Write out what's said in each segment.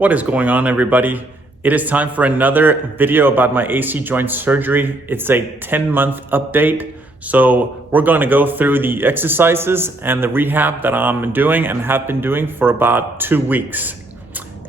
What is going on, everybody? It is time for another video about my AC joint surgery. It's a 10-month update. So we're going to go through the exercises and the rehab that I'm doing and have been doing for about 2 weeks.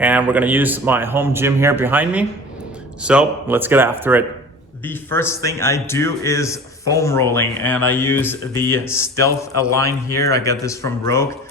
And we're going to use my home gym here behind me. So let's get after it. The first thing I do is foam rolling, and I use the Stealth Align here. I got this from Rogue.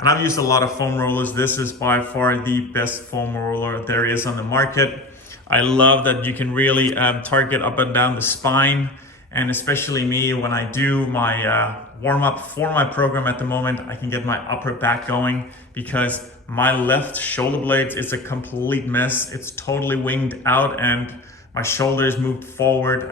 And I've used a lot of foam rollers. This is by far the best foam roller there is on the market. I love that you can really target up and down the spine. And especially me, when I do my warm up for my program at the moment, I can get my upper back going because my left shoulder blades is a complete mess. It's totally winged out and my shoulders moved forward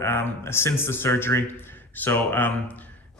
since the surgery. So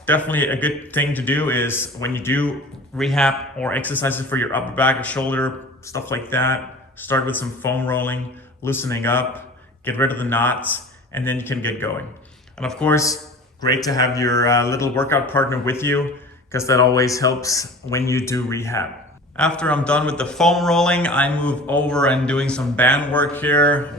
definitely a good thing to do is when you do rehab or exercises for your upper back or shoulder, stuff like that, start with some foam rolling, loosening up, get rid of the knots, and then you can get going. And of course, great to have your little workout partner with you because that always helps when you do rehab. After I'm done with the foam rolling, I move over and doing some band work here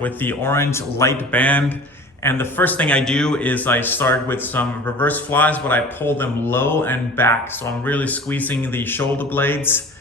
with the orange light band. And the first thing I do is I start with some reverse flies, but I pull them low and back. So I'm really squeezing the shoulder blades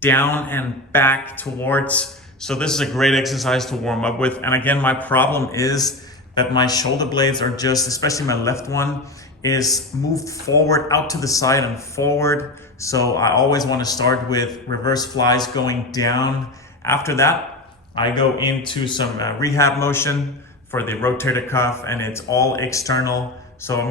down and back towards. So this is a great exercise to warm up with. And again, my problem is that my shoulder blades are just, especially my left one, is moved forward, out to the side and forward. So I always want to start with reverse flies going down. After that, I go into some rehab motion for the rotator cuff, and it's all external. So I'm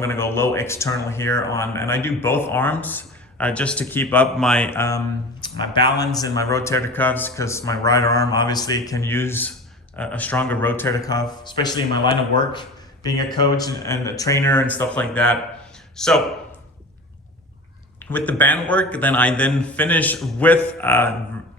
gonna go low external here on, and I do both arms just to keep up my my balance in my rotator cuffs, because my right arm obviously can use a stronger rotator cuff, especially in my line of work, being a coach and a trainer and stuff like that. So with the band work, then I finish with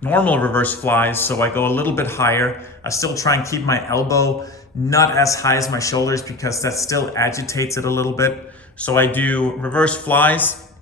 normal reverse flies. So I go a little bit higher. I still try and keep my elbow not as high as my shoulders because that still agitates it a little bit. So I do reverse flies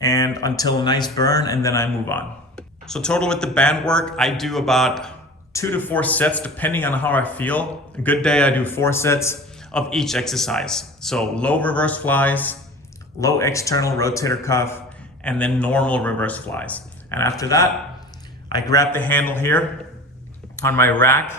and until a nice burn, and then I move on. So total with the band work, I do about 2 to 4 sets depending on how I feel. A good day, I do 4 sets of each exercise. So low reverse flies, low external rotator cuff, and then normal reverse flies. And after that, I grab the handle here on my rack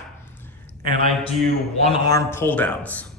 and I do one arm pull downs,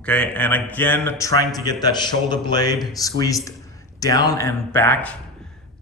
okay? And again, trying to get that shoulder blade squeezed down and back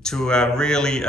to really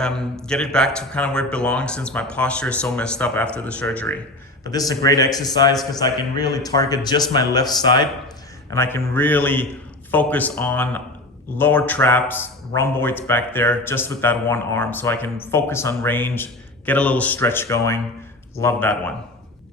get it back to kind of where it belongs, since my posture is so messed up after the surgery. But this is a great exercise because I can really target just my left side and I can really focus on lower traps, rhomboids back there just with that one arm. So I can focus on range, get a little stretch going. Love that one.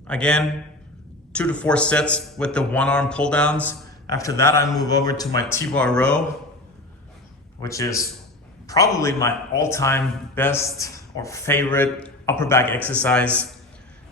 Again, 2 to 4 sets with the one arm pull downs. After that, I move over to my T-bar row, which is probably my all-time best or favorite upper back exercise,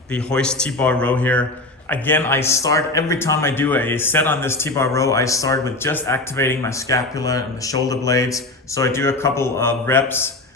the hoist T-bar row here. Again, I start every time I do a set on this T-bar row, I start with just activating my scapula and the shoulder blades. So I do a couple of reps,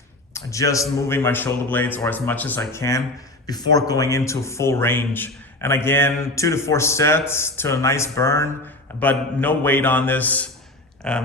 just moving my shoulder blades or as much as I can before going into full range. And again, 2 to 4 sets to a nice burn, but no weight on this.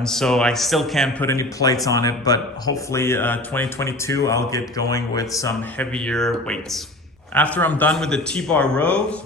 So I still can't put any plates on it, but hopefully 2022, I'll get going with some heavier weights. After I'm done with the T-bar row,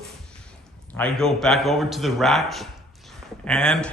I go back over to the rack and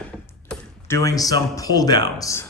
doing some pull downs.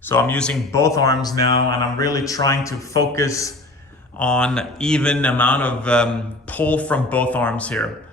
So I'm using both arms now and I'm really trying to focus on even amount of pull from both arms here.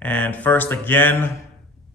And first, again,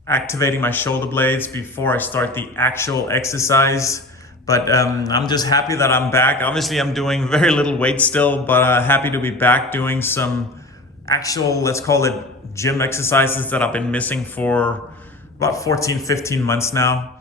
activating my shoulder blades before I start the actual exercise. But I'm just happy that I'm back. Obviously, I'm doing very little weight still, but happy to be back doing some actual, let's call it gym exercises that I've been missing for about 14, 15 months now.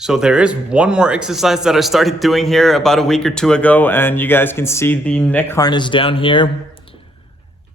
So there is one more exercise that I started doing here about a week or 2 ago, and you guys can see the neck harness down here.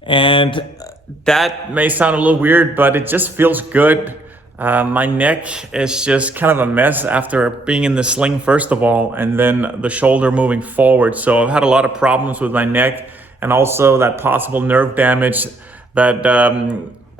And that may sound a little weird, but it just feels good. My neck is just kind of a mess after being in the sling first of all, and then the shoulder moving forward. So I've had a lot of problems with my neck, and also that possible nerve damage that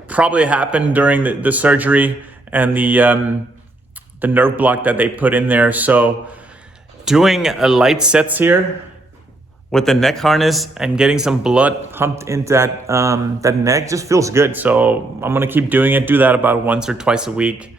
probably happened during the surgery and the nerve block that they put in there. So doing a light sets here with the neck harness and getting some blood pumped into that neck just feels good. So I'm gonna keep doing it. Do that about once or twice a week,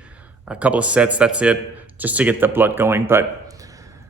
a couple of sets, that's it, just to get the blood going. But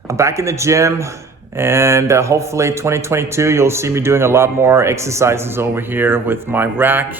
I'm back in the gym, and hopefully 2022 you'll see me doing a lot more exercises over here with my rack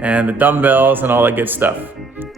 and the dumbbells and all that good stuff.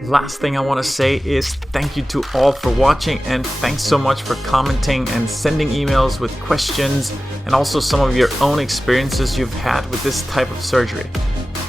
Last thing I want to say is thank you to all for watching, and thanks so much for commenting and sending emails with questions and also some of your own experiences you've had with this type of surgery.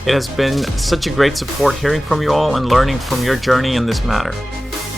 It has been such a great support hearing from you all and learning from your journey in this matter.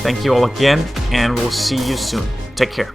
Thank you all again, and we'll see you soon. Take care.